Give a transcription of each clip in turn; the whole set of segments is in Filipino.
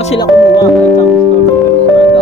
pa sila kumuha kahit sa store ng Bermuda.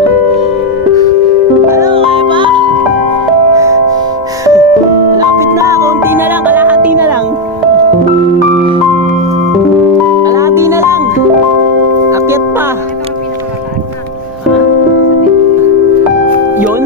Ano, kaya pa? Malapit na, konti na lang, kalahati na lang. Kalahati na lang. Akyat pa. Ito ang pinakamataas na. Ha? Yun?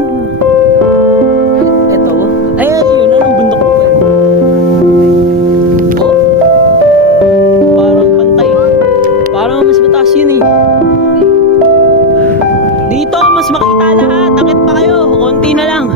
Ito? Ay, yun. Anong bundok mo ba? Oh? Parang pantay. Parang mas mataas yun eh. Dito, mas makita lahat. Akit pa kayo. Konti na lang.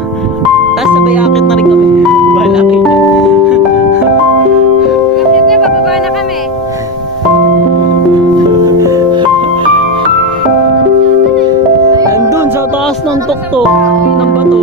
Tapos sabay akit na rin kami. Bahala kayo dyan. Kasi bababa na kami. Nandun sa taas ng tuktok ng bato.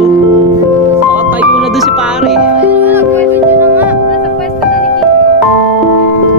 Nakatayo na doon si pare. Ayun, nagpwesto na nga. Nasa pwesto na ni Kiko.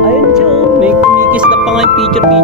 Ayun siya oh. May kumikis na pa nga yung picture niya.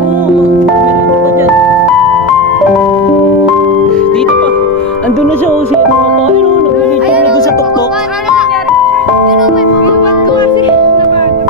Oo, meron pa dyan. Dito pa. Andun na siya oh. Si ano pa. Ayun oh. Nag-video na doon sa tuktok. Yun o, may bumabag ko kasi. Napagod.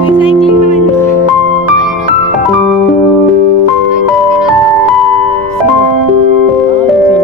May cycling naman. Ayun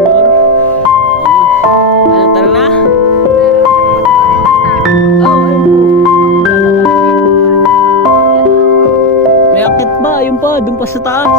o. Ano, tara na? Oo, ayun po. May akit ba? Ayun pa, dun pa sa taas.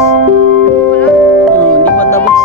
Oo, hindi pa tapos.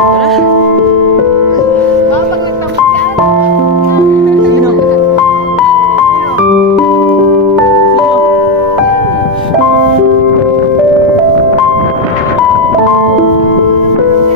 Tara. Pag nagtapos yan. Sino? Sino?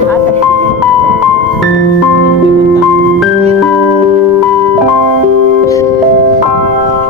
Ate.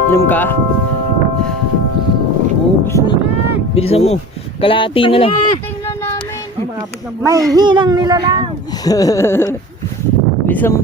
Inom ka? Oo, gusto na. Bilisan mo. Kalahati na lang. Tingnan namin. May hinang nila lang. Bilisan mo.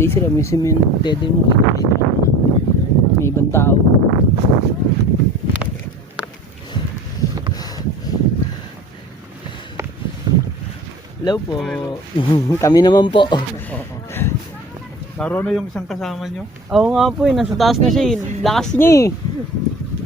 Hindi sila may simento. Tede mo kita. May ibang tao. Hello po. Kami naman po. Laro na yung isang kasama nyo? Oo nga po eh, nasa taas na siya eh. Lakas niya eh.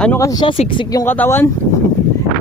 Ano kasi siya, siksik yung katawan.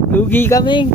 Lugi kami.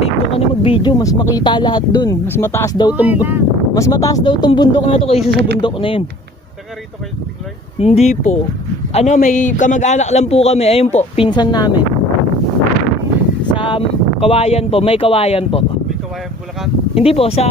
Dave, doon ka na mag-video, mas makita lahat dun. Mas mataas daw tong bundok na to kaysa sa bundok na yun. Taga rito kayo sa Tingloy? Hindi po. Ano, may kamag-anak lang po kami. Ayun po, pinsan namin. Sa Kawayan po, may Kawayan po. May Kawayan, Bulacan? Hindi po, sa...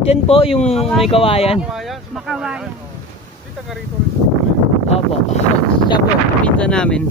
Diyan po yung may Kawayan. Kawayan? Makawayan. Hindi taga rito rin sa Tingloy. Opo. Siya po, pinsan namin.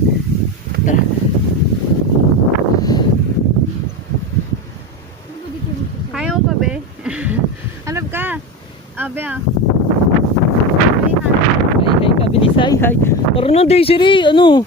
Tara. Kaya mo pa, be? Hanap ka. Abe ah. Hi, kabilis, hi. Tara na, Desiree, ano?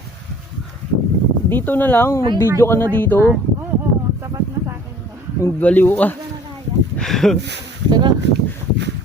Dito na lang, mag-video ka na dito. Oo, tapat na sa akin. Magbaliw ka. Tara.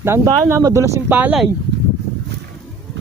Dahan-dahan na, madulas yung palay.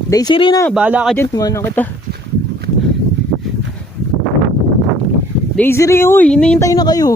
Desiree na, bahala ka dyan, tumanan kita. Desiree, uy, hinihintay na kayo.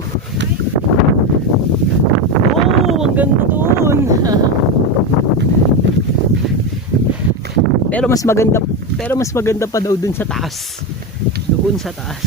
Oh, ang ganda doon. Pero mas maganda pa daw dun sa taas. Doon sa taas.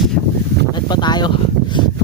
At pa tayo.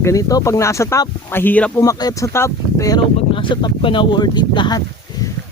Ganito, pag nasa top, mahirap umakyat sa top. Pero pag nasa top ka na, worth it lahat.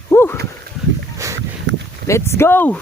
Woo! Let's go!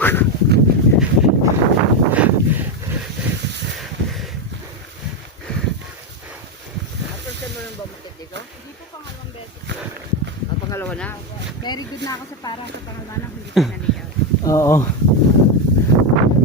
Pangalawa na. Very good na ako sa para sa pangalawa na hindi ko naligaw. Oo.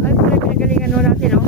Ay, pala pinagalingan mo natin, oh.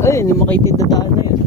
Ay, hindi makitid na daan na yun.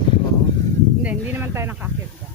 Hindi naman tayo nakakit ba?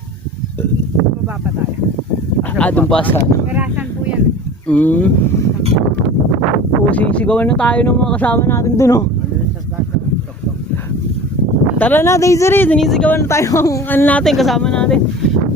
Baba pa tayo. Doon pa sa ano. Perasan po yan. Sisigawan na tayo ng mga kasama natin dun, oh. Tara na, Desiree. Sinisigawan na tayo ng ano natin, kasama natin.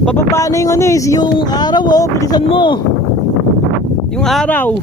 Papapa na yung ano eh, yung araw, oh. Bilisan mo. Yung araw.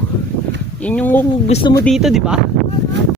Yun yung gusto mo dito, di ba?